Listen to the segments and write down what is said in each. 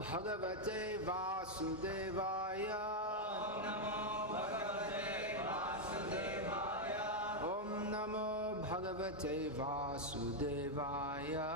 Bhagavate Vasudevaya. Om Namo Bhagavate Vasudevaya.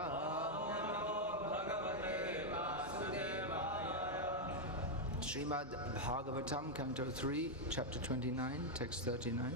Srimad Bhagavatam, Canto 3, Chapter 29, Text 39.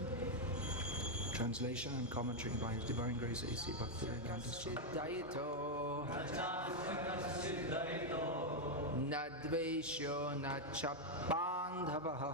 Translation and commentary by His Divine Grace A.C. Bhakti Nadvesho Nachapandhavaha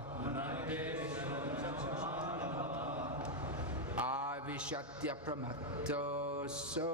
Avishatya Pramattoso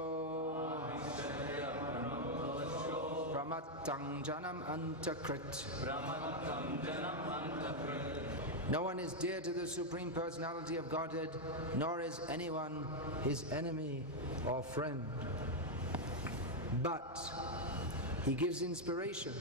Pramattam Janam Antakrit. No one is dear to the Supreme Personality of Godhead, nor is anyone his enemy or friend. But He gives inspiration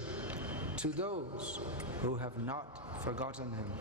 to those who have not forgotten Him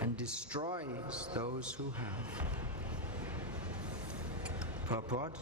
and destroys those who have. Purport.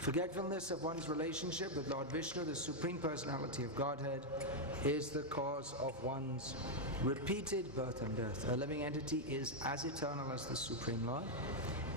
Forgetfulness of one's relationship with Lord Vishnu, the Supreme Personality of Godhead, is the cause of one's repeated birth and death. A living entity is as eternal as the Supreme Lord,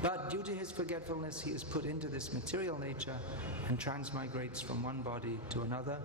but due to his forgetfulness he is put into this material nature and transmigrates from one body to another,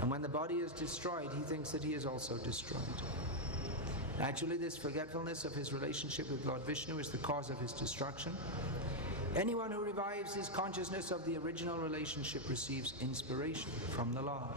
and when the body is destroyed he thinks that he is also destroyed. Actually, this forgetfulness of his relationship with Lord Vishnu is the cause of his destruction. Anyone who revives his consciousness of the original relationship receives inspiration from the Lord.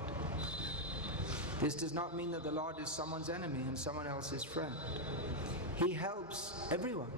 This does not mean that the Lord is someone's enemy and someone else's friend. He helps everyone.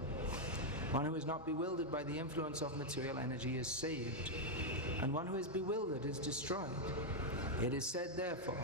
One who is not bewildered by the influence of material energy is saved, and one who is bewildered is destroyed. It is said, therefore,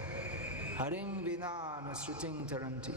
Haring Vinana Sriting Taranti.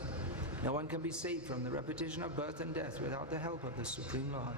No one can be saved from the repetition of birth and death without the help of the Supreme Lord.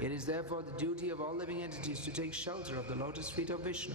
It is therefore the duty of all living entities to take shelter of the lotus feet of Vishnu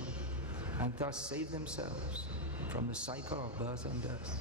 and thus save themselves from the cycle of birth and death.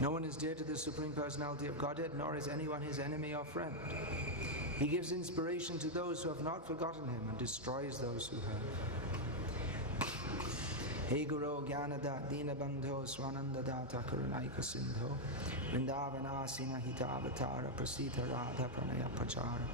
No one is dear to the Supreme Personality of Godhead, nor is anyone his enemy or friend. He gives inspiration to those who have not forgotten Him and destroys those who have. Hey Guru Gyanada Dina Bandho Swananda Data Karunaika Sindho Vrindavanasina Hita Avatara Prasita Radha Pranaya Pachara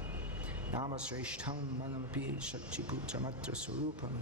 Nama Sreshtham Manampi Shachiputra Matra Surupam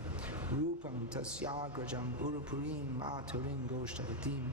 Rupam Tasyagrajam Urupurim Maturim Goshtavatim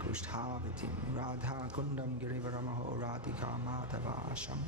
Goshtavatim Radha Kundam Girivaramaho Radhika Madhavasham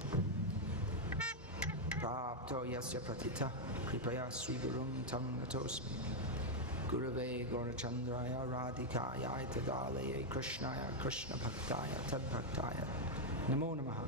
Prapto Yasya Pratita Kripaya Sri Gurum Tam Natosmi Gurave Gaurachandraya Radhikaya Tadalaye Krishnaya Krishna Bhaktaya Tadbhaktaya Namo Namaha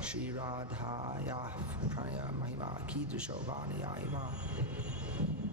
Shri Radhaya Praya Mahima Kidushovaniya Ima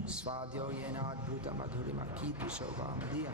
Svadyo Yenad Bhuta Madhurima Kidushovamadiya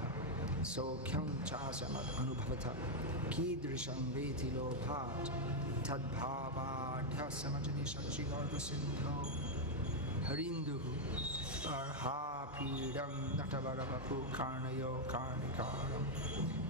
Sokyam Chasamad Anubhavata Kidrisham Veti Lobhat Tadbhavadhya Samajani Shachi Gaura Sindho Harinduhu Arhapidam Natavaravapu Karnayo Karnikaram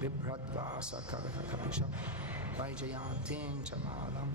Vibhradvasa Karakapisham Vaijayantim Chamalam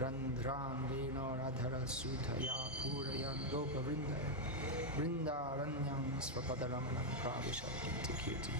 Randram Veno Radhara Sudhaya Purayan Gopa Vrindaranyam Svapadaramnam Pravishatinti Kirti.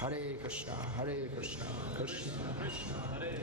Hare Krishna, Krishna Krishna, Hare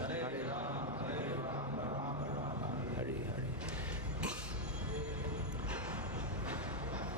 Hare, Hare Rama, Rama Rama, Hare Hare.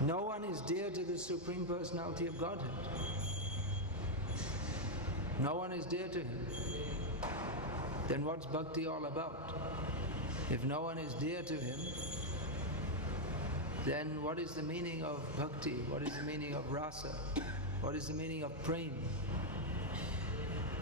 No one is dear to the Supreme Personality of Godhead. No one is dear to Him. Then what's Bhakti all about? If no one is dear to Him, then what is the meaning of Bhakti? What is the meaning of Rasa? What is the meaning of Prem?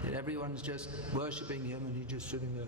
That everyone's just worshipping Him and He's just sitting there,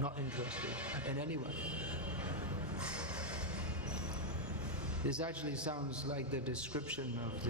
not interested in anyone. This actually sounds like the description of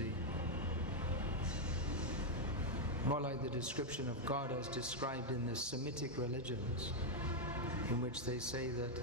more like the description of God as described in the Semitic religions, in which they say that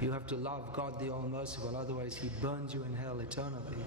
you have to love God the All-Merciful, otherwise He burns you in hell eternally.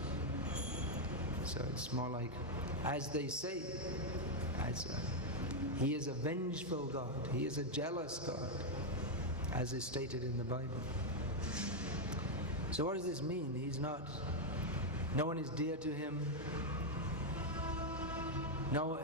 So it's more like, as they say, He is a vengeful God. He is a jealous God, as is stated in the Bible. So what does this mean? No one is dear to him. No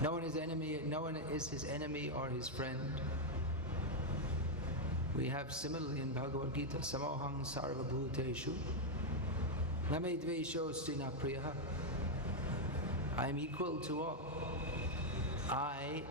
one is enemy. No one is his enemy or his friend. We have similarly in Bhagavad Gita, Samoham sarva bhuteshu name dveshosti na priyaha. I am equal to all. I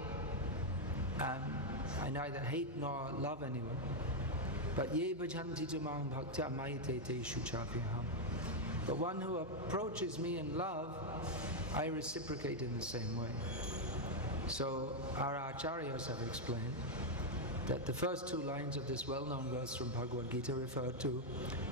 neither hate nor love anyone. But ye bhajanti tu mam bhaktya mayate teshu chapyaham. The one who approaches me in love, I reciprocate in the same way. So our acharyas have explained that the first two lines of this well-known verse from Bhagavad Gita refer to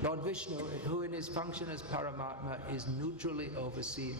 Lord Vishnu, who in his function as Paramatma is neutrally overseeing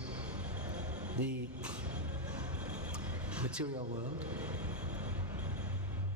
the material world.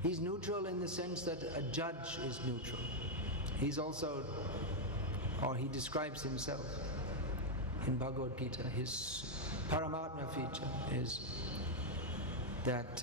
He's neutral in the sense that a judge is neutral. He's also, or he describes himself in Bhagavad Gita, his Paramatma feature is that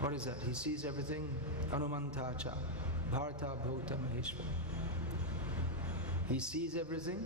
what is that? He sees everything. Anumantacha, Bharata Bhuta Maheshwara. He sees everything.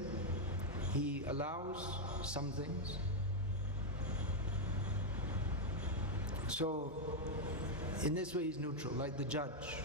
He allows some things. So, in this way he's neutral, like the judge.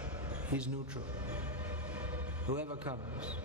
He's neutral. Whoever comes,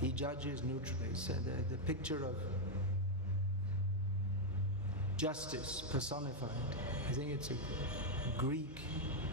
he judges neutrally. So the picture of justice personified. I think it's a Greek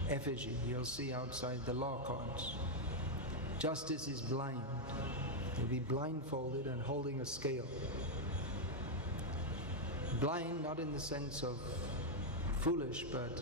effigy you'll see outside the law courts. Justice is blind. He'll be blindfolded and holding a scale. Blind not in the sense of foolish, but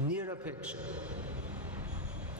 near a picture.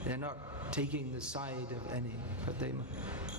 They're not taking the side of any, but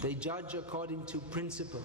they judge according to principle.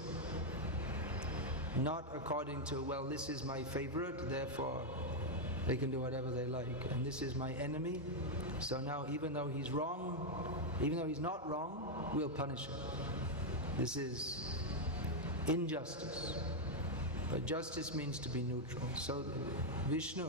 Not according to, well, this is my favorite, therefore they can do whatever they like. And this is my enemy, so now even though he's wrong, even though he's not wrong, we'll punish him. This is injustice. But justice means to be neutral. So Vishnu,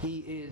he is,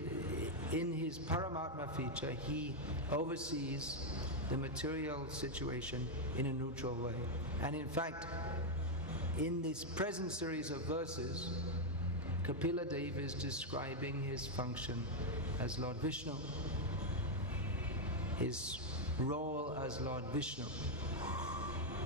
in his Paramatma feature, he oversees the material situation in a neutral way. And in fact, in this present series of verses, Kapila Dev is describing his function as Lord Vishnu, his role as Lord Vishnu,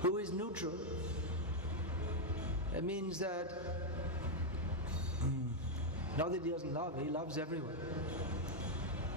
who is neutral. It means that not that he doesn't love, he loves everyone.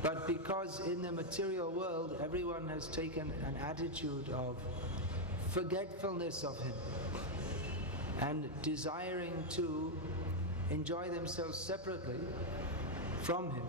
But because in the material world everyone has taken an attitude of forgetfulness of him and desiring to enjoy themselves separately from him,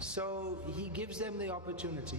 so he gives them the opportunity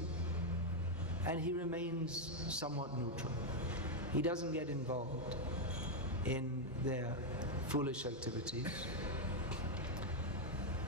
and he remains somewhat neutral. He doesn't get involved in their foolish activities.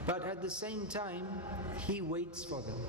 But at the same time, he waits for them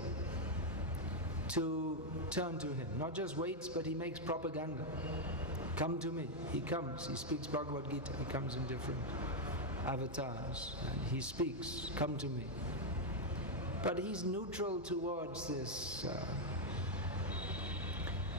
to turn to him. Not just waits, but he makes propaganda. Come to me. He comes. He speaks Bhagavad Gita. He comes in different avatars. And he speaks, come to me. But he's neutral towards this,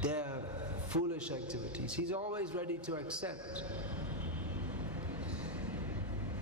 their foolish activities. He's always ready to accept.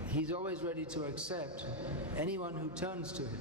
He's always ready to accept anyone who turns to him.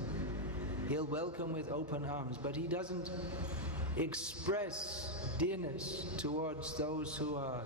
He'll welcome with open arms, but he doesn't express dearness towards those who are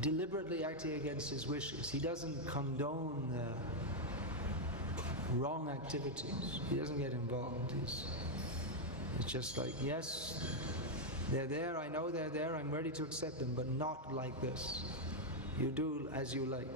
deliberately acting against his wishes. He doesn't condone the wrong activities. He doesn't get involved. It's just like, yes, they're there, I know they're there, I'm ready to accept them, but not like this. You do as you like.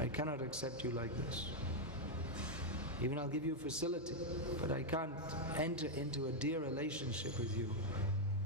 I cannot accept you like this. Even I'll give you facility, but I can't enter into a dear relationship with you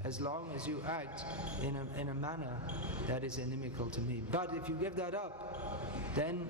as long as you act in a manner that is inimical to me. But if you give that up, then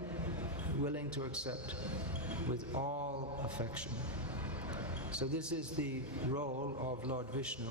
willing to accept with all affection. So this is the role of Lord Vishnu.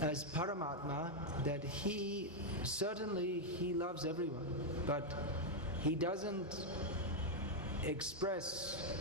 as Paramatma, that he loves everyone, but he doesn't express,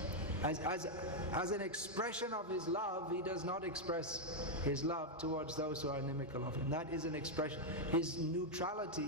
as an expression of his love, he does not express his love towards those who are inimical of him. That is an expression. His neutrality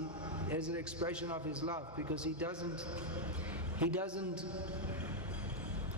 is an expression of his love, because he doesn't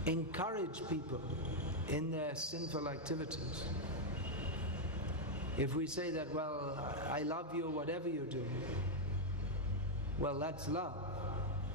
encourage people in their sinful activities. If we say that, well, I love you whatever you do, well, that's love.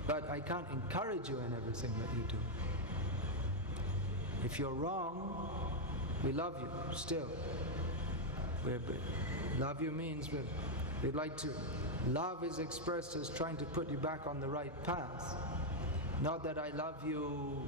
But I can't encourage you in everything that you do. If you're wrong, we love you still. Love you means we'd like to. Love is expressed as trying to put you back on the right path. Not that I love you,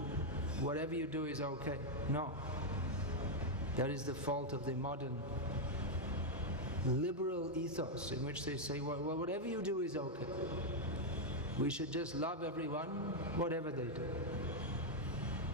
whatever you do is okay. No. That is the fault of the modern liberal ethos, in which they say, well, whatever you do is okay. We should just love everyone, whatever they do.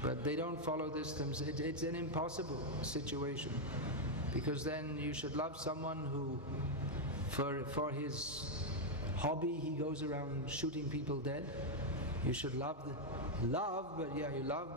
But they don't follow this themselves. It's an impossible situation, because then you should love someone who, for his hobby, he goes around shooting people dead. You should love, you love,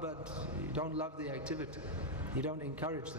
but you don't love the activity. You don't encourage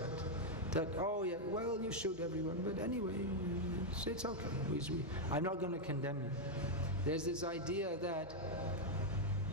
that, oh yeah, well, you shoot everyone, but anyway, it's okay. I'm not going to condemn you. There's this idea that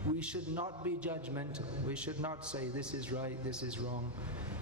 we should not be judgmental. We should not say this is right, this is wrong.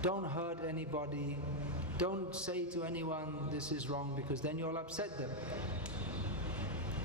Don't hurt anybody. Don't say to anyone this is wrong, because then you'll upset them.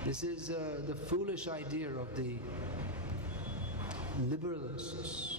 This is the foolish idea of the liberalists,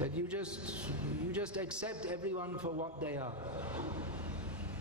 that you just accept everyone for what they are.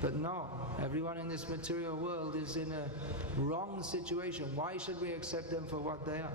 But no, everyone in this material world is in a wrong situation. Why should we accept them for what they are?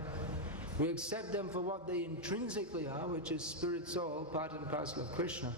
We accept them for what they intrinsically are, which is spirit, soul, part and parcel of Krishna.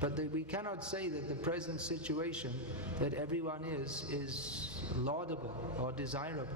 But we cannot say that the present situation that everyone is laudable or desirable.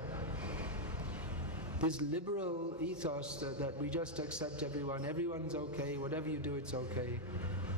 This liberal ethos that we just accept everyone's okay, whatever you do it's okay,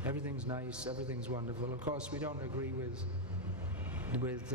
everything's nice, everything's wonderful. Of course we don't agree with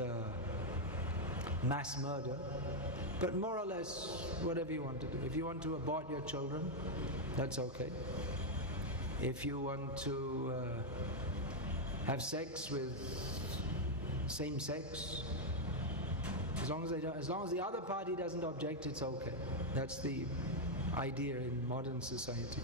mass murder, but more or less whatever you want to do. If you want to abort your children, that's okay. If you want to have sex with same sex, as long as the other party doesn't object, it's okay. That's the idea in modern society.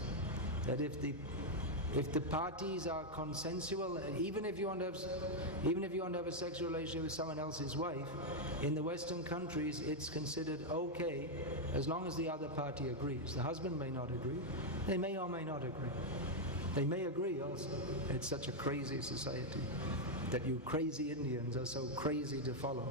That if the parties are consensual, even if you want to have a sexual relationship with someone else's wife, in the Western countries it's considered okay as long as the other party agrees. The husband may not agree. They may or may not agree. They may agree also. It's such a crazy society that you crazy Indians are so crazy to follow.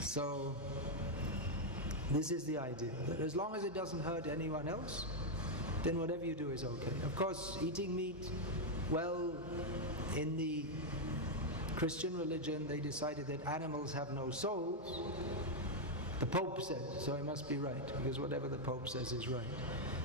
So this is the idea, that as long as it doesn't hurt anyone else, then whatever you do is okay. Of course, eating meat, well, in the Christian religion they decided that animals have no souls. The Pope said, so it must be right, because whatever the Pope says is right.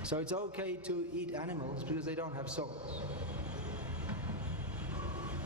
So it's okay to eat animals because they don't have souls.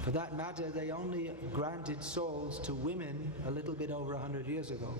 For that matter, they only granted souls to women a little bit over 100 years ago.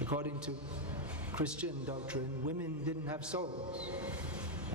According to Christian doctrine, women didn't have souls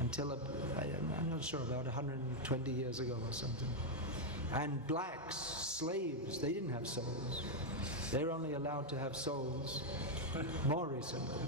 until, I'm not sure, about 120 years ago or something. And blacks, slaves, they didn't have souls. They were only allowed to have souls more recently.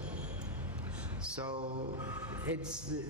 So it's the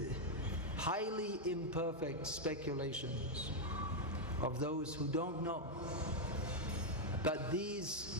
highly imperfect speculations of those who don't know. But these,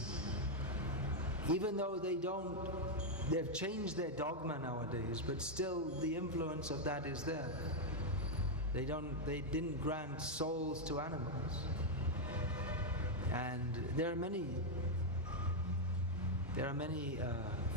even though they've changed their dogma nowadays, but still the influence of that is there. They didn't grant souls to animals. And there are many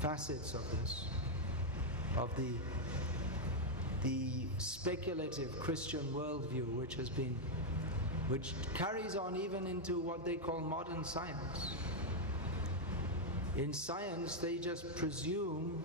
facets of this, of the speculative Christian worldview which carries on even into what they call modern science. In science, they just presume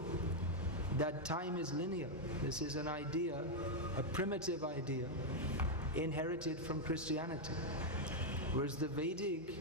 that time is linear. This is an idea, a primitive idea, inherited from Christianity. Whereas the Vedic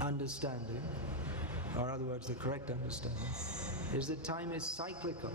understanding, or in other words, the correct understanding, is that time is cyclical.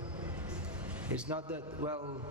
It's not that, well,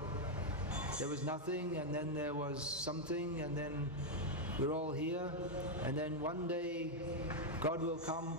there was nothing and then there was something and then we're all here and then one day God will come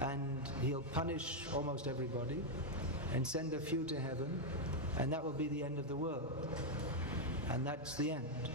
and He'll punish almost everybody and send a few to heaven, and that will be the end of the world. And that's the end.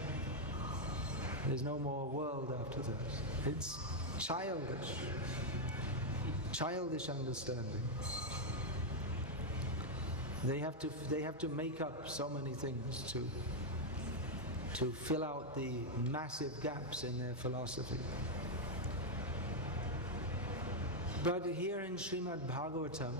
There's no more world after this. It's childish understanding. They have to make up so many things to fill out the massive gaps in their philosophy. But here in Srimad Bhagavatam,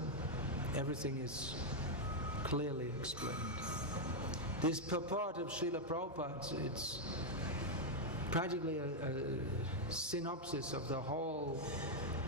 everything is clearly explained. This purport of Srila Prabhupada, it's practically a synopsis of the whole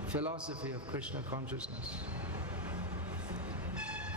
philosophy of Krishna consciousness.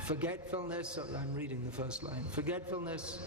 Forgetfulness, I'm reading the first line, forgetfulness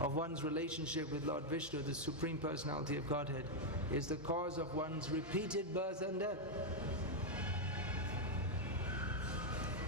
of one's relationship with Lord Vishnu, the Supreme Personality of Godhead, is the cause of one's repeated birth and death.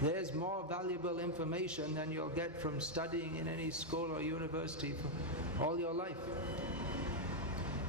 There's more valuable information than you'll get from studying in any school or university for all your life.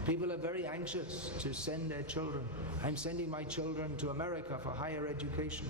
People are very anxious to send their children. I'm sending my children to America for higher education.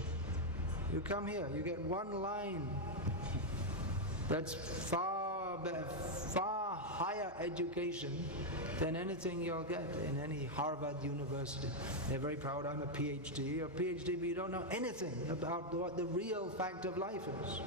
You come here, you get one line that's far higher education than anything you'll get in any Harvard University. They're very proud, I'm a PhD. You're a PhD, but you don't know anything about what the real fact of life is.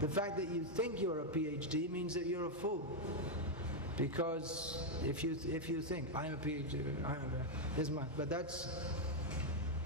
The fact that you think you're a PhD means that you're a fool. Because if you think, I'm a PhD, but that's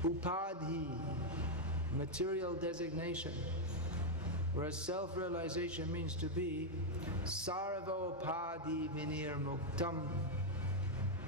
upadhi, material designation. Whereas self-realization means to be sarvopadi vinir muktam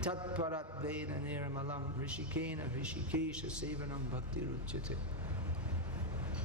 tatparat veda nirmalam rishikena rishikesha sevanam bhakti ruchyate.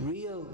Real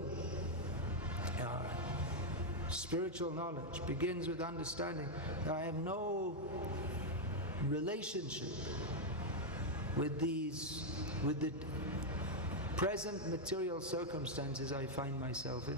spiritual knowledge begins with understanding that I have no relationship with the present material circumstances I find myself in.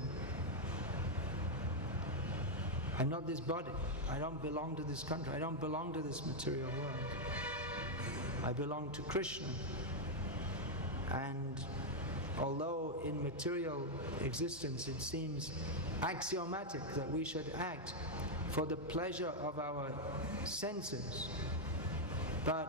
I'm not this body. I don't belong to this country. I don't belong to this material world. I belong to Krishna. And although in material existence it seems axiomatic that we should act for the pleasure of our senses, but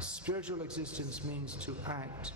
spiritual existence means to act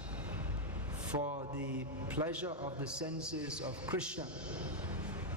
for the pleasure of the senses of Krishna,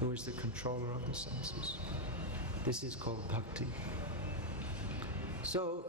who is the controller of the senses. This is called Bhakti. So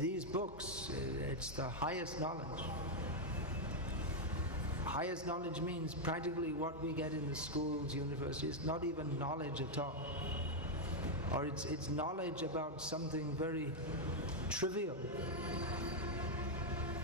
these books, it's the highest knowledge. Highest knowledge means practically what we get in the schools, universities, not even knowledge at all. Or it's knowledge about something very trivial.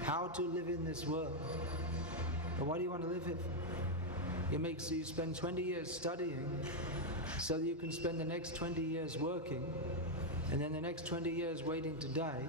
How to live in this world. But why do you want to live here? You spend 20 years studying so that you can spend the next 20 years working and then the next 20 years waiting to die,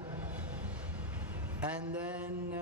and then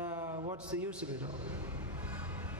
what's the use of it all?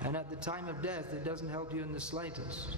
And at the time of death it doesn't help you in the slightest,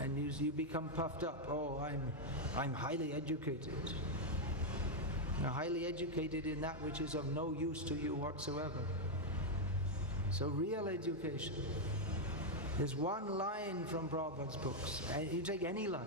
and you become puffed up. Oh, I'm highly educated. You're highly educated in that which is of no use to you whatsoever. So real education. There's one line from Prabhupada's books. You take any line.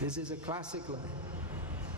This is a classic line.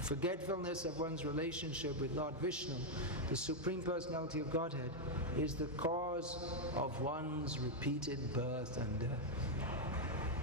Forgetfulness of one's relationship with Lord Vishnu, the Supreme Personality of Godhead, is the cause of one's repeated birth and death.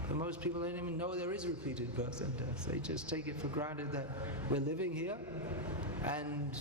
But most people don't even know there is repeated birth and death. They just take it for granted that we're living here and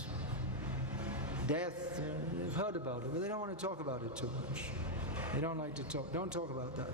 death, they've heard about it, but they don't want to talk about it too much. They don't like to talk. Don't talk about that.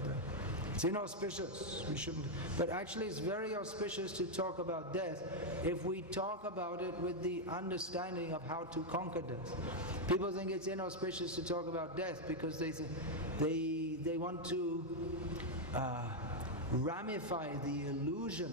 It's inauspicious. We shouldn't. But actually it's very auspicious to talk about death if we talk about it with the understanding of how to conquer death. People think it's inauspicious to talk about death because they want to ramify the illusion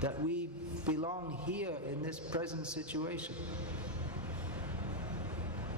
that we belong here in this present situation.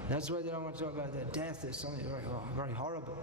That's why they don't want to talk about that death is something very, very horrible.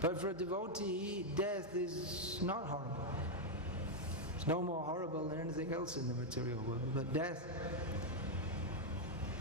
But for a devotee, death is not horrible. It's no more horrible than anything else in the material world. But death,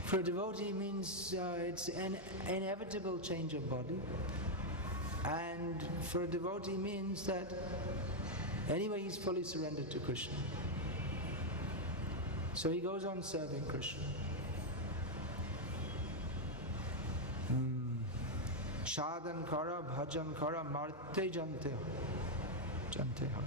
for a devotee, means it's an inevitable change of body. And for a devotee means that anyway he's fully surrendered to Krishna. So he goes on serving Krishna. Sadhan kara, bhajan kara, marte jante ha.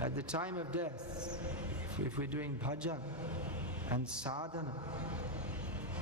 At the time of death, if we're doing bhajan and sadhana,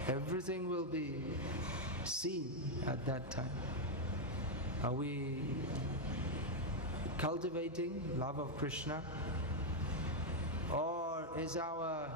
everything will be seen at that time. Are we cultivating love of Krishna, or is our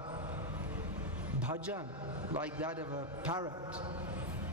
bhajan like that of a parrot?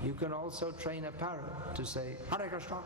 You can also train a parrot to say Hare Krishna,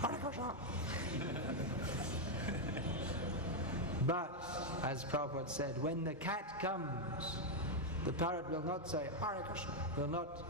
Hare Krishna. But, as Prabhupada said, when the cat comes, the parrot will not say Hare Krishna, will not,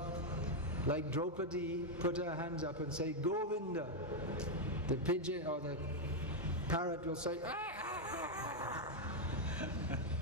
like Draupadi, put her hands up and say Govinda. The pigeon or the parrot will say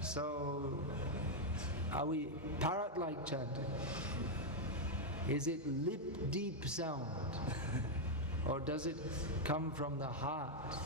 So, are we parrot-like chanting? Is it lip-deep sound? Or does it come from the heart?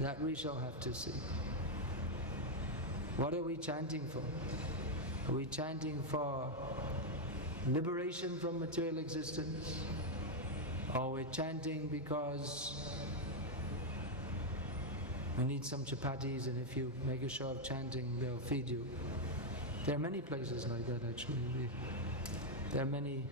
That we shall have to see. What are we chanting for? Are we chanting for liberation from material existence? Or we're chanting because we need some chapatis, and if you make a show of chanting, they'll feed you. There are many places like that actually. There are many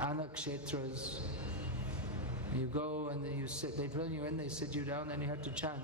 anakshetras. You go and you sit, they bring you in, they sit you down, and you have to chant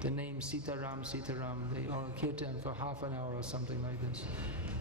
the name Sitaram, Sitaram, or kirtan for half an hour or something like this.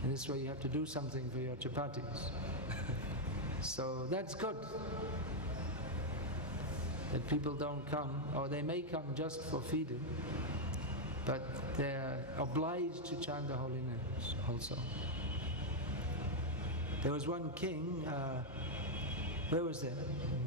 And this way you have to do something for your chapatis. So that's good. That people don't come, or they may come just for feeding, but they're obliged to chant the holy names also. There was one king, where was there?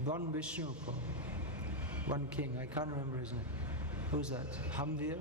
One Vishnu, one king, I can't remember his name. Who was that? Hamvir?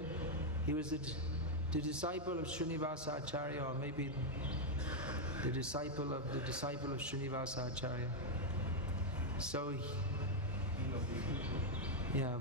He was the disciple of Srinivasa Acharya, or maybe the disciple of Srinivasa Acharya. So,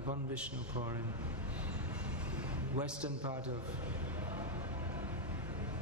one Vishnu in western part of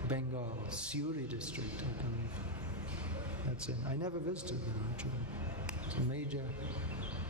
Bengal, Suri district, I believe. That's it. I never visited them actually. It's a major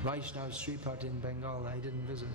Vaishnava Sripat in Bengal. I didn't visit.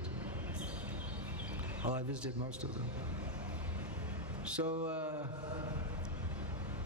I visited most of them. So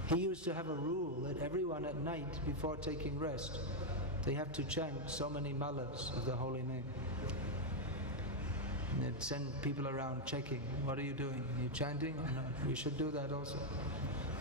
he used to have a rule that everyone at night before taking rest, they have to chant so many malas of the holy name. And they'd send people around checking, what are you doing? Are you chanting or not? We should do that also.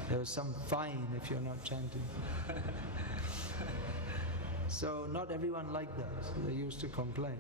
There was some fine if you're not chanting. So not everyone liked that. So they used to complain.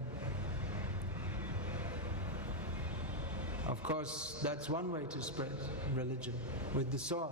Of course, that's one way to spread religion, with the sword.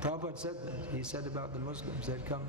Prabhupada said that. He said about the Muslims, they'd come,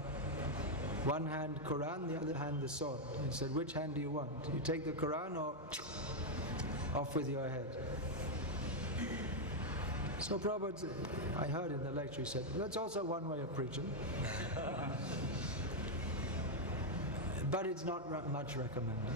one hand Quran, the other hand the sword. He said, which hand do you want? You take the Quran or off with your head? So Prabhupada, I heard in the lecture, he said, that's also one way of preaching. But it's not much recommended.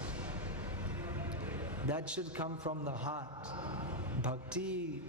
That should come from the heart. Bhakti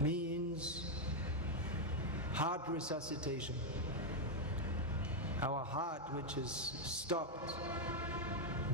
means heart resuscitation. Our heart, which is stopped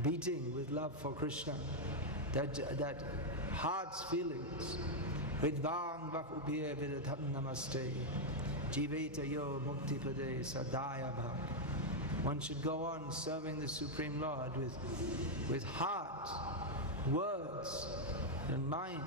beating with love for Krishna, that heart's feelings, Vidvang vak ubhye vidatham namaste, jiveta yo muktipade sadaya bhav. One should go on serving the Supreme Lord with heart, words, and mind,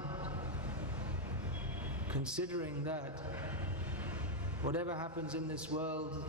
considering that whatever happens in this world,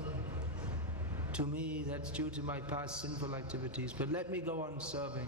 to me, that's due to my past sinful activities. But let me go on serving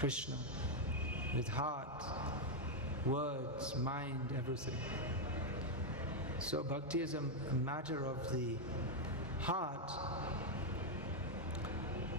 Krishna with heart, words, mind, everything. So bhakti is a matter of the heart.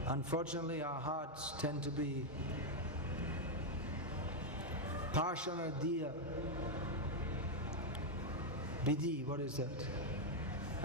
Unfortunately, our hearts tend to be Pashana Diya. Bidhi, what is that?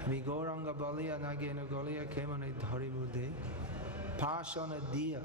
We Gauranga Baliya Nagena Goliya Kemane Dhari Murde. Pashana Diya.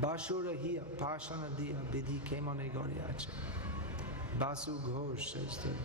Basura Hiya, Pashana Diya, Bidhi Kemane Goriyacha. Basu Ghosh says that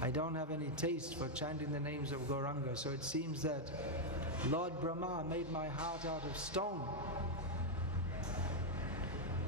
I don't have any taste for chanting the names of Gauranga, so it seems that Lord Brahma made my heart out of stone.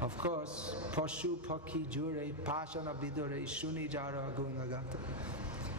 Of course, Pashu Pakhi Jure Pashana Bidure Shuni Jara Gunagata.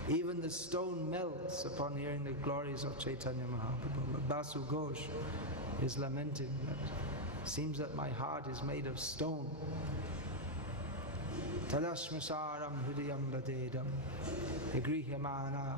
Even the stone melts upon hearing the glories of Chaitanya Mahaprabhu. But Basu Ghosh is lamenting that it seems that my heart is made of stone. Tadashmasaram Hridayam Badedam Grihyamana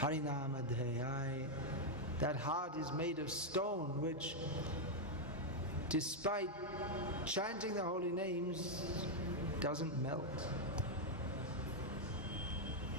Harinamadheyai. That heart is made of stone, which, despite chanting the holy names, doesn't melt.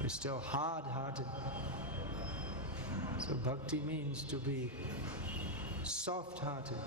We're still hard-hearted. So bhakti means to be soft-hearted.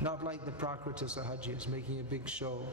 Not like the Prakrita Sahajiyas making a big show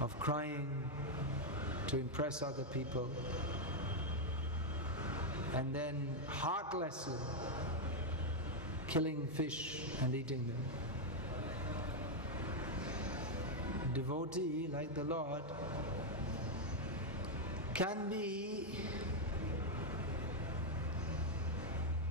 of crying to impress other people, and then heartlessly killing fish and eating them. A devotee like the Lord can be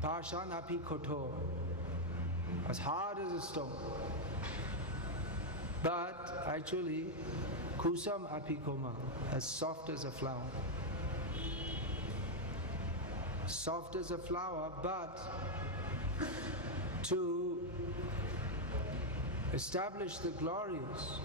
Pashan api kotor, as hard as a stone, but actually kusam api komal, as soft as a flower. Soft as a flower, but to establish the glories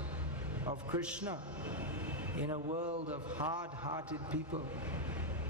of Krishna in a world of hard-hearted people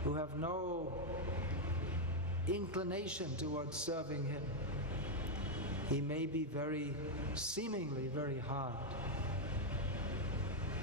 who have no inclination towards serving him. He may be seemingly very hard.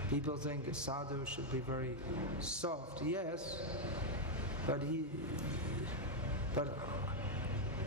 People think a sadhu should be very soft. Yes, but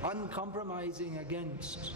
uncompromising against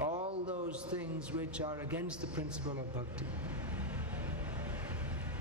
all those things which are against the principle of bhakti.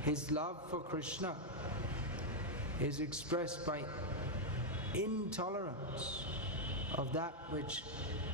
His love for Krishna is expressed by intolerance of that which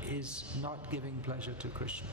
is not giving pleasure to Krishna.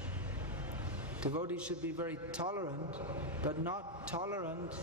Devotees should be very tolerant, but not tolerant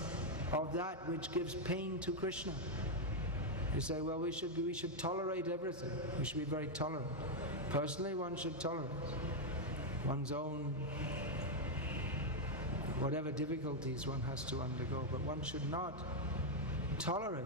of that which gives pain to Krishna. You say, well, we should tolerate everything. We should be very tolerant. Personally, one should tolerate one's own, whatever difficulties one has to undergo, but one should not tolerate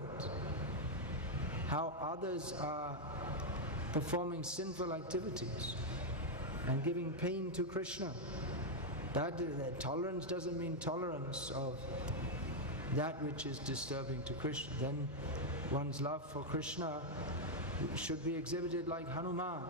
how others are performing sinful activities and giving pain to Krishna. That tolerance doesn't mean tolerance of that which is disturbing to Krishna. Then one's love for Krishna should be exhibited like Hanuman,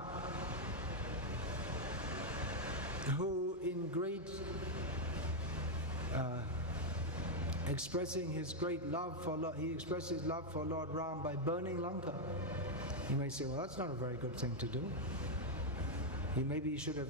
who in great expressing his great love for he expressed his love for Lord Ram by burning Lanka. You may say, well, that's not a very good thing to do. Maybe he should have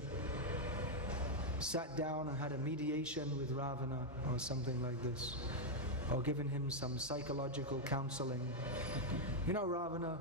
sat down and had a mediation with Ravana or something like this, or given him some psychological counseling. You know, Ravana,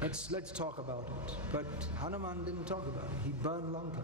let's talk about it. But Hanuman didn't talk about it. He burned Lanka.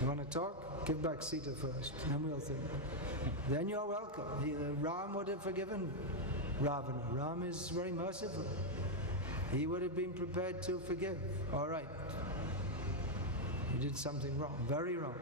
You want to talk? Give back Sita first, then we'll think. Then you're welcome. Ram would have forgiven Ravana. Ram is very merciful. He would have been prepared to forgive. All right. You did something wrong, very wrong.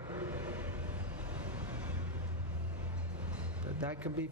But that can be,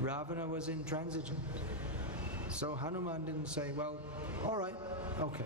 Ravana was intransigent. So Hanuman didn't say, well, all right, okay,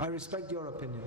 I respect your opinion.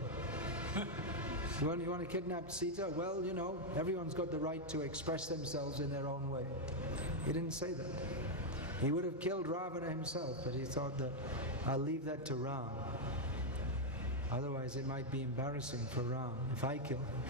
You want to kidnap Sita? Well, you know, everyone's got the right to express themselves in their own way. He didn't say that. He would have killed Ravana himself, but he thought that I'll leave that to Ram. Otherwise it might be embarrassing for Ram if I kill him.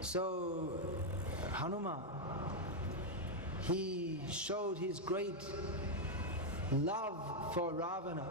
So Hanuman, he showed his great love for Ravana.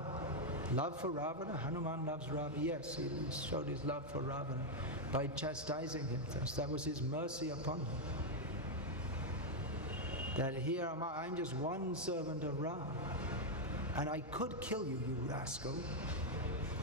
Love for Ravana? Hanuman loves Ravana. Yes, he showed his love for Ravana by chastising him. That was his mercy upon him. That here I'm just one servant of Ram, and I could kill you, you rascal,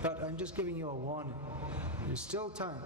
but I'm just giving you a warning. There's still time.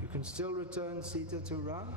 You can still return Sita to Ram,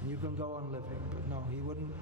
and you can go on living. But no, he wouldn't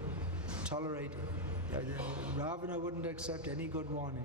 tolerate it. Ravana wouldn't accept any good warning.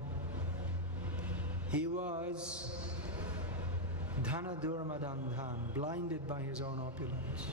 He was dhana durmadandhan, blinded by his own opulence.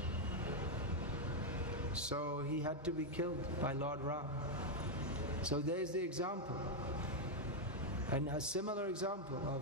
So he had to be killed by Lord Ram. So there's the example. And a similar example of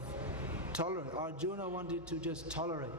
tolerance. Arjuna wanted to just tolerate.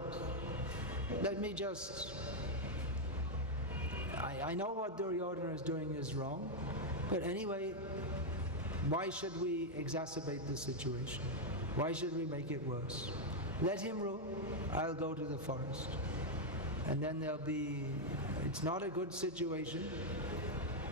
Let me just... I know what Duryodhana is doing is wrong, but anyway, why should we exacerbate the situation? Why should we make it worse? Let him rule. I'll go to the forest. And then there'll be... It's not a good situation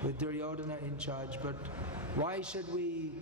with Duryodhana in charge, but why should we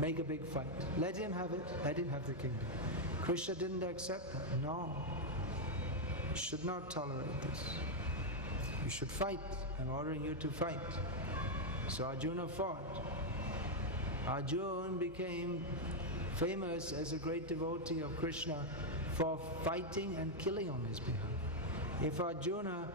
make a big fight? Let him have it. Let him have the kingdom. Krishna didn't accept that. No. You should not tolerate this. You should fight. I'm ordering you to fight. So Arjuna fought. Arjuna became famous as a great devotee of Krishna for fighting and killing on his behalf. If Arjuna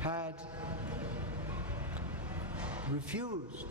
had refused,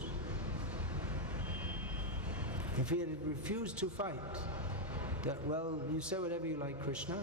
if he had refused to fight, that, well, you say whatever you like, Krishna,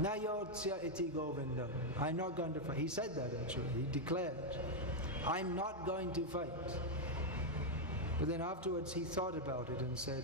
Nayotsya iti govindam, I'm not going to fight. He said that actually, he declared, I'm not going to fight. But then afterwards he thought about it and said,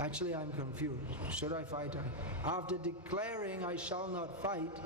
actually I'm confused, should I fight? After declaring I shall not fight,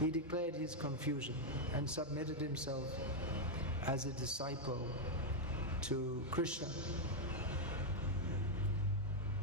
he declared his confusion and submitted himself as a disciple to Krishna.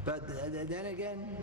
But then again,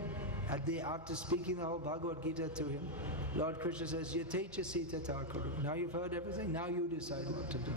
after speaking the whole Bhagavad Gita to him, Lord Krishna says, Yatecha Sita Takuru. Now you've heard everything, now you decide what to do.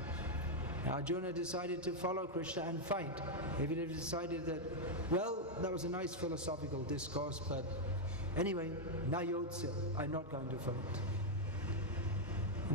Now Arjuna decided to follow Krishna and fight. If he had decided that, well, that was a nice philosophical discourse, but anyway, Nayotsya, I'm not going to fight.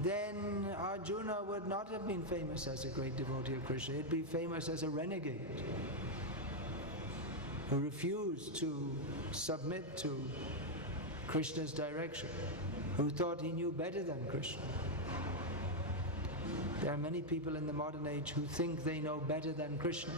Then Arjuna would not have been famous as a great devotee of Krishna. He'd be famous as a renegade who refused to submit to Krishna's direction, who thought he knew better than Krishna. There are many people in the modern age who think they know better than Krishna.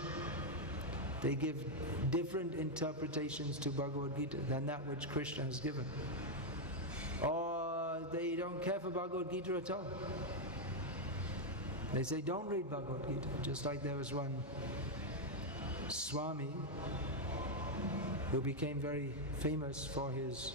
They give different interpretations to Bhagavad Gita than that which Krishna has given. Or they don't care for Bhagavad Gita at all. They say, don't read Bhagavad Gita. Just like there was one Swami who became very famous for his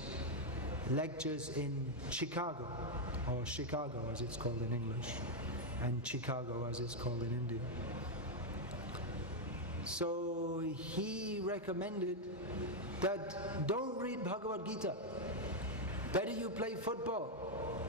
lectures in Chicago, or Chicago as it's called in English, and Chicago as it's called in India. So he recommended that don't read Bhagavad Gita. Better you play football.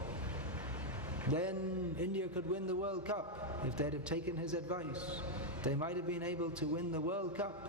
Then India could win the World Cup. If they'd have taken his advice, they might have been able to win the World Cup.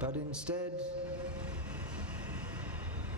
But instead,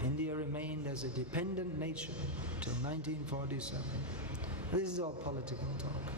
India remained as a dependent nation till 1947. This is all political talk.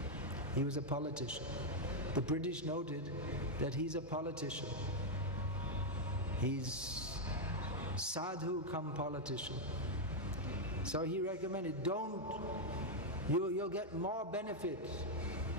He was a politician. The British noted that he's a politician. He's sadhu come politician. So he recommended, you'll get more benefit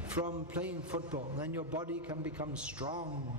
from playing football. Then your body can become strong.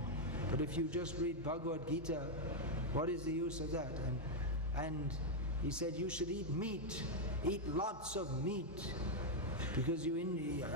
But if you just read Bhagavad Gita, what is the use of that? And he said you should eat meat, eat lots of meat, because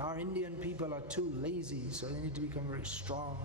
our Indian people are too lazy, so they need to become very strong.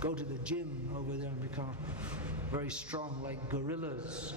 Go to the gym over there and become very strong like gorillas.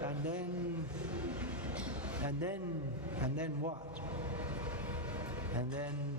And then what? And then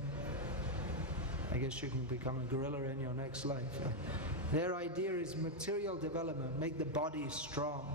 I guess you can become a gorilla in your next life. Their idea is material development, make the body strong.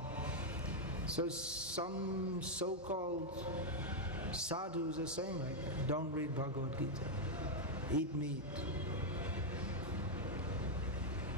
So some so-called sadhus are saying like that. Don't read Bhagavad Gita. Eat meat.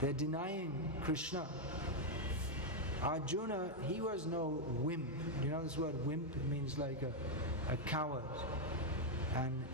They're denying Krishna. Arjuna, he was no wimp. Do you know this word wimp? It means like a coward, an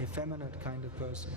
effeminate kind of person.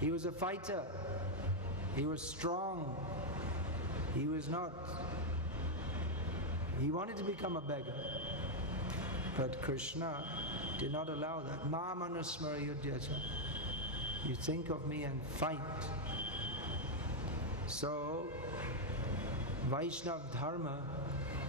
He was a fighter. He was strong. He was not. He wanted to become a beggar. But Krishna did not allow that. Ma manusmara yudhyata. You think of me and fight. So, Vaishnava Dharma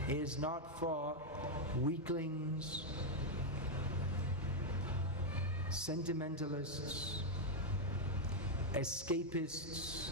is not for weaklings, sentimentalists, escapists,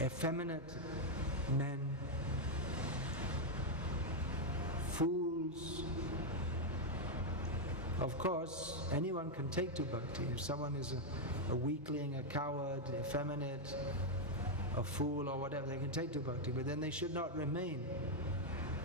effeminate men, fools. Of course, anyone can take to bhakti. If someone is a weakling, a coward, effeminate, a fool or whatever, they can take to bhakti, but then they should not remain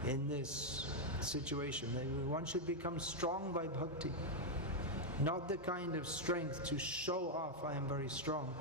in this situation. One should become strong by bhakti. Not the kind of strength to show off, I am very strong,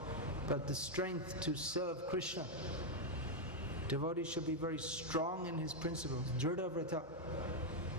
but the strength to serve Krishna. Devotee should be very strong in his principles. Dhrida vrata.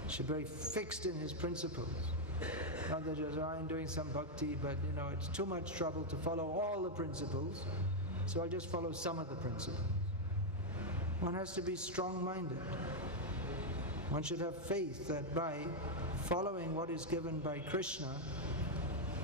Should be very fixed in his principles. Not that just, I'm doing some bhakti, but it's too much trouble to follow all the principles, so I'll just follow some of the principles. One has to be strong-minded. One should have faith that by following what is given by Krishna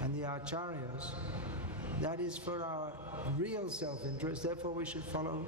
and the acharyas, that is for our real self-interest, therefore we should follow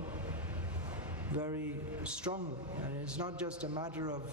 very strongly. And it's not just a matter of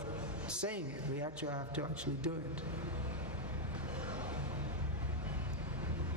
saying it, we actually have to do it.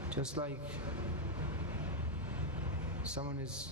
Just like someone is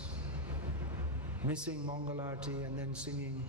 missing Mangalarti and then singing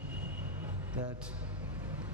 that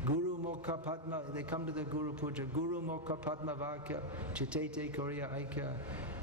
Guru Mokha Padma, they come to the Guru Puja, Guru Mokha Padma Vakya, Chitete Korea Aikya,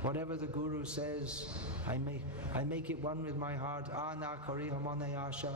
whatever the Guru says, I make it one with my heart, Na Kariha Manayasha,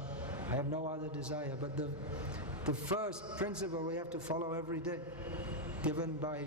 I have no other desire. But the first principle we have to follow every day, given by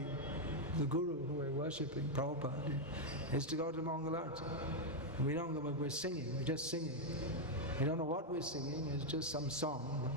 the Guru who we're worshipping, Prabhupada, is to go to Mangalarti. We don't go, we're singing, we're just singing. We don't know what we're singing, it's just some song.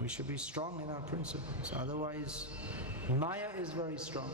We should be strong in our principles, otherwise Maya is very strong.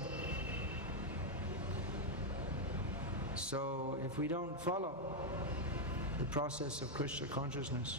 So if we don't follow the process of Krishna consciousness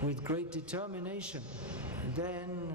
with great determination, then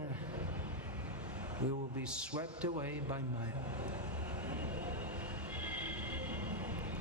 we will be swept away by Maya.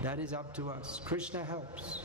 That is up to us. Krishna helps.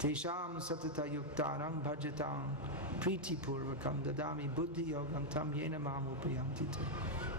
Tesham satata yuktarang bhajatam priti purvakam dadami buddhi yogam tam yena mam upayantite.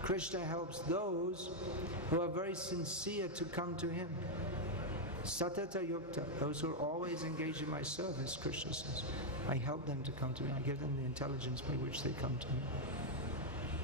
Krishna helps those who are very sincere to come to Him. Satata yukta, those who are always engaged in my service, Krishna says. I help them to come to me. I give them the intelligence by which they come to me.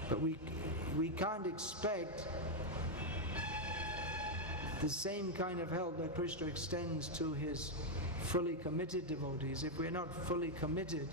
But we can't expect the same kind of help that Krishna extends to His fully committed devotees. If we're not fully committed,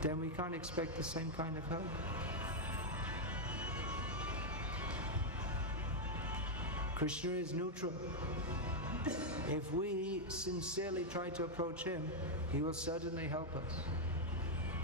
then we can't expect the same kind of help. Krishna is neutral. If we sincerely try to approach Him, He will certainly help us.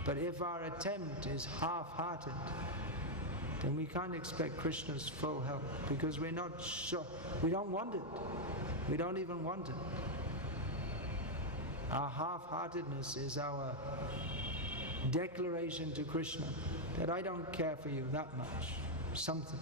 But if our attempt is half-hearted, then we can't expect Krishna's full help, because we're not sure. We don't want it. We don't even want it. Our half-heartedness is our declaration to Krishna that I don't care for you that much. Something.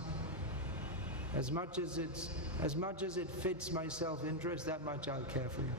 As much as it fits my self-interest, that much I'll care for you.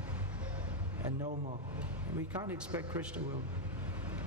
And no more. And we can't expect Krishna will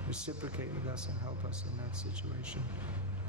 reciprocate with us and help us in that situation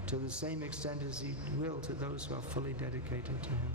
to the same extent as He will to those who are fully dedicated to Him.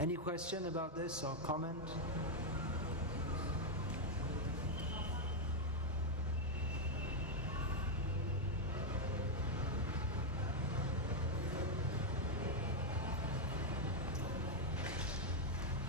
Any question about this or comment?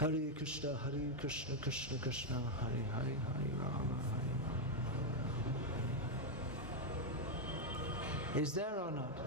Hare Krishna, Krishna Krishna, Hare Hare, Hare Rama, Hare Rama, Rama. Is there or not?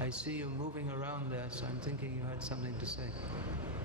I see you moving around there, so I'm thinking you had something to say.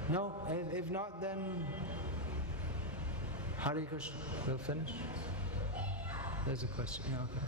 No? If not, then Hare Krishna. We'll finish. There's a question. Yeah, okay.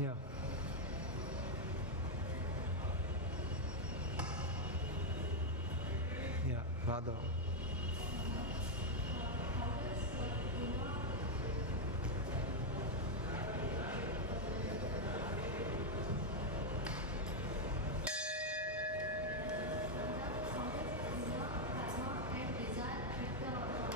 Yeah. Yeah, Vado.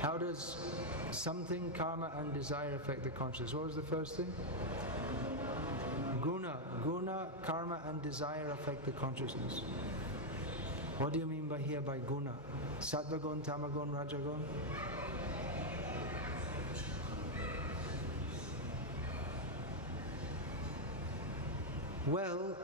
How does something, karma and desire affect the consciousness? What was the first thing? Guna, karma and desire affect the consciousness. What do you mean by here by guna? Sattvagun, tamagun, rajagun? Well,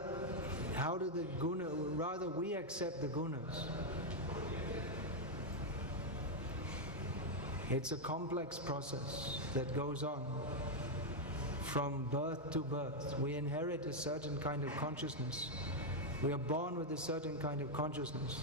how do the guna, rather we accept the gunas. It's a complex process that goes on from birth to birth. We inherit a certain kind of consciousness. We are born with a certain kind of consciousness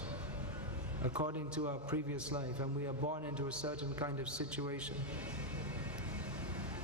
according to our previous life, and we are born into a certain kind of situation.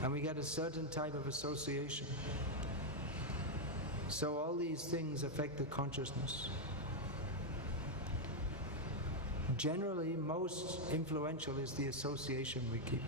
And we get a certain type of association. So all these things affect the consciousness. Generally, most influential is the association we keep.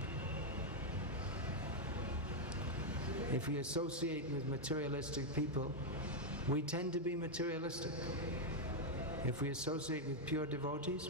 If we associate with materialistic people, we tend to be materialistic. If we associate with pure devotees,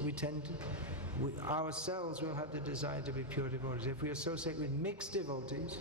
ourselves will have the desire to be pure devotees. If we associate with mixed devotees,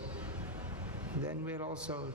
then we'll also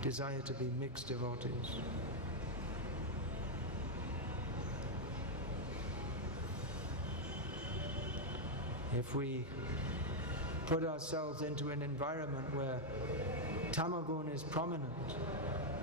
desire to be mixed devotees. If we put ourselves into an environment where tamagun is prominent,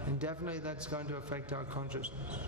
then definitely that's going to affect our consciousness.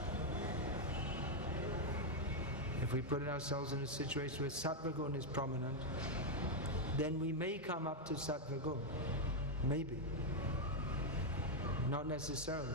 If we put ourselves in a situation where sattvagun is prominent, then we may come up to sattvagun. Maybe. Not necessarily.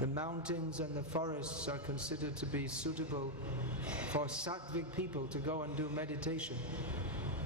The mountains and the forests are considered to be suitable for sattvic people to go and do meditation.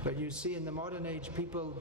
But you see, in the modern age, people,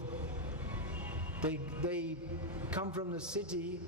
they come from the city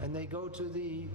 and they go to the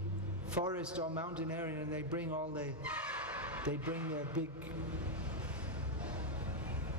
forest or mountain area and they bring their big,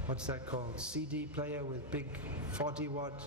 what's that called, CD player with big 40 watt,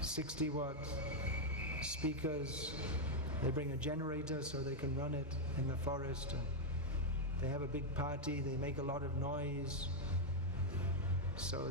60 watt speakers. They bring a generator so they can run it in the forest. And they have a big party, they make a lot of noise. So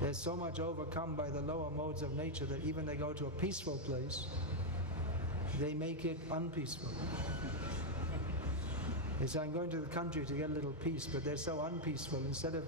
they're so much overcome by the lower modes of nature that even they go to a peaceful place, they make it unpeaceful. They say, I'm going to the country to get a little peace, but they're so unpeaceful. Instead of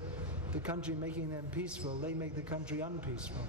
the country making them peaceful, they make the country unpeaceful.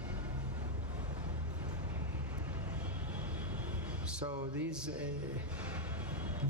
So these,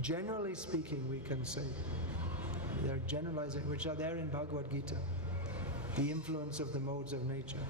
generally speaking, we can say, they're generalizing, which are there in Bhagavad Gita, the influence of the modes of nature.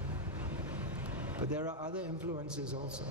But there are other influences also.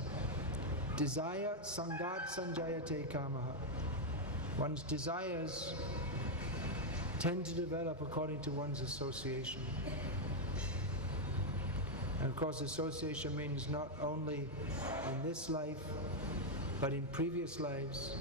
Desire, sangat sanjayate kamaha. One's desires tend to develop according to one's association. And of course, association means not only in this life, but in previous lives.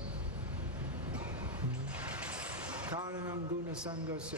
Karanam guna sangasya.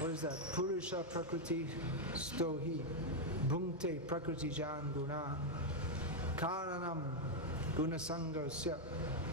What is that? Purusha prakriti stohi bhungte prakriti jan guna. Karanam guna sangasya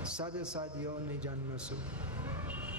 sadasadyoni janmasu.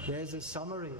There's a summary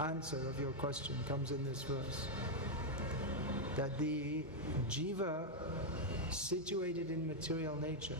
answer of your question, comes in this verse. That the jiva situated in material nature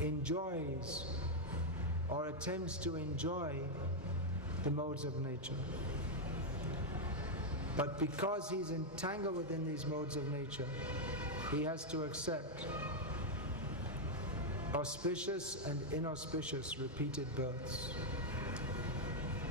enjoys or attempts to enjoy the modes of nature. But because he's entangled within these modes of nature, he has to accept auspicious and inauspicious repeated births.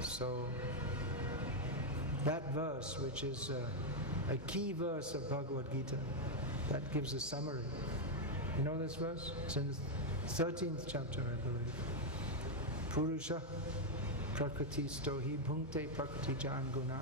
So that verse, which is a key verse of Bhagavad Gita, that gives a summary. You know this verse? It's in the 13th chapter, I believe. Purusha prakriti stohi bhunkte prakriti jan guna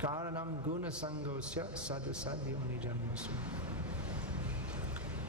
karanam guna sangosya sadasadyo nijanmasu.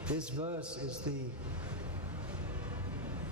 This verse is the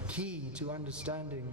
key to understanding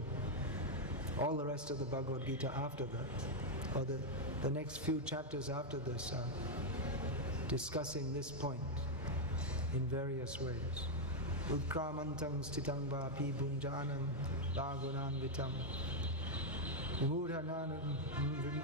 all the rest of the Bhagavad Gita after that, or the next few chapters after this are discussing this point in various ways. Udkramantam stitang vapi bunjanam lagunan vitam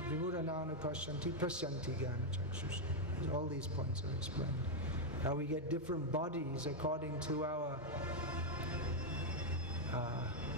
vimudhananu pasyanti prasyanti jnana chakshus. All these points are explained. How we get different bodies according to our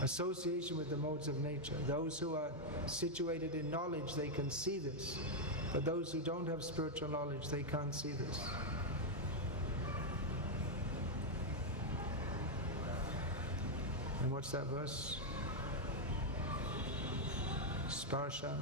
association with the modes of nature. Those who are situated in knowledge, they can see this. But those who don't have spiritual knowledge, they can't see this. And what's that verse? Sparsham.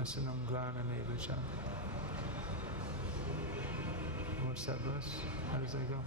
Asanam granam evacha. What's that verse? How does that go?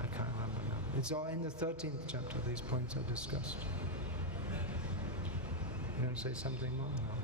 I can't remember now. It's all in the 13th chapter, these points are discussed. You want to say something more? No.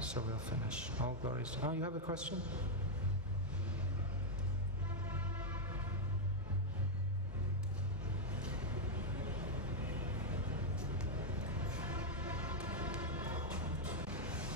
So we'll finish. All glories. Oh, you have a question?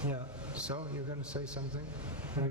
Yeah, so you're going to say something? Well,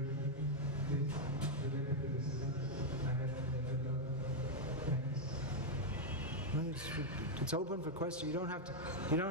it's open for question. You don't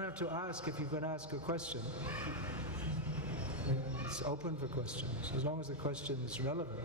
have to ask if you're going to ask a question. It's open for questions, as long as the question is relevant.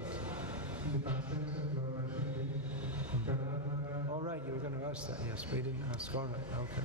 All right, you were going to ask that, yes, but you didn't ask. All right, okay.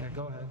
Yeah, go ahead.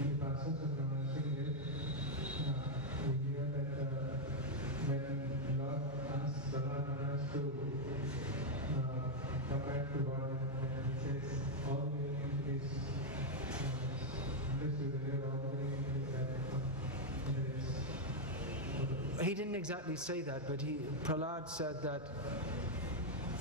In the process of pronouncing it, we hear that when Lord asks Maharaj to come back to God, and he says, all the living is understood, all the living is that. He didn't exactly say that, but Prahlad said that,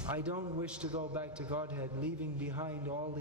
I don't wish to go back to Godhead, leaving behind all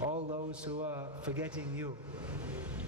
those who are forgetting you.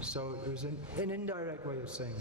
So it was an indirect way of saying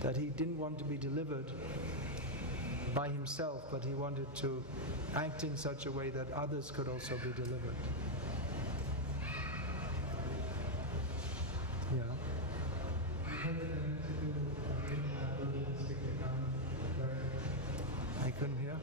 that he didn't want to be delivered by himself, but he wanted to act in such a way that others could also be delivered. Yeah. I couldn't hear.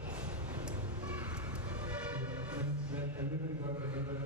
Everybody got delivered.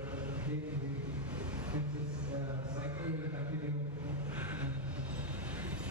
This cycle will continue.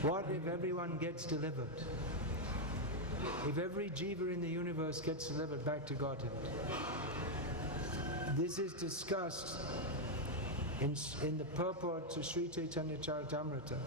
What if everyone gets delivered? If every jiva in the universe gets delivered back to Godhead? This is discussed in the purport to Sri Chaitanya Charitamrita,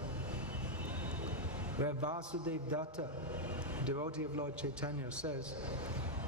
where Vasudev Datta, devotee of Lord Chaitanya, says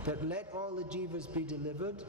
that let all the jivas be delivered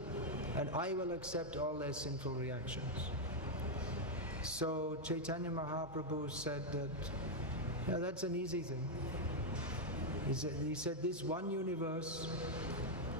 and I will accept all their sinful reactions. So Chaitanya Mahaprabhu said that, yeah, that's an easy thing. He said this one universe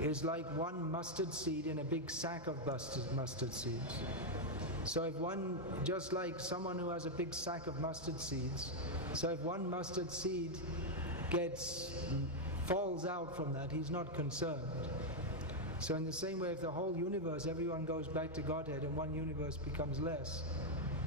is like one mustard seed in a big sack of mustard seeds. So if one, just like someone who has a big sack of mustard seeds, so if one mustard seed falls out from that, he's not concerned. So in the same way, if the whole universe, everyone goes back to Godhead and one universe becomes less,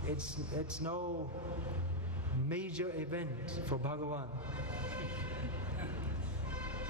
it's no major event for Bhagavan.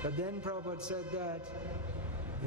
But then Prabhupada said that,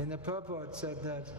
in the purport said that,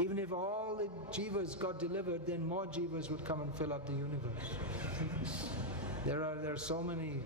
even if all the jivas got delivered, then more jivas would come and fill up the universe. There are so many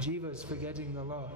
jivas forgetting the Lord.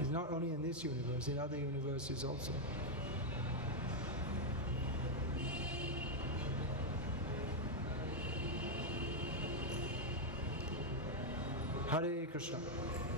It's not only in this universe, in other universes also. Hare Krishna.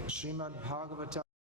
Srimad Bhagavatam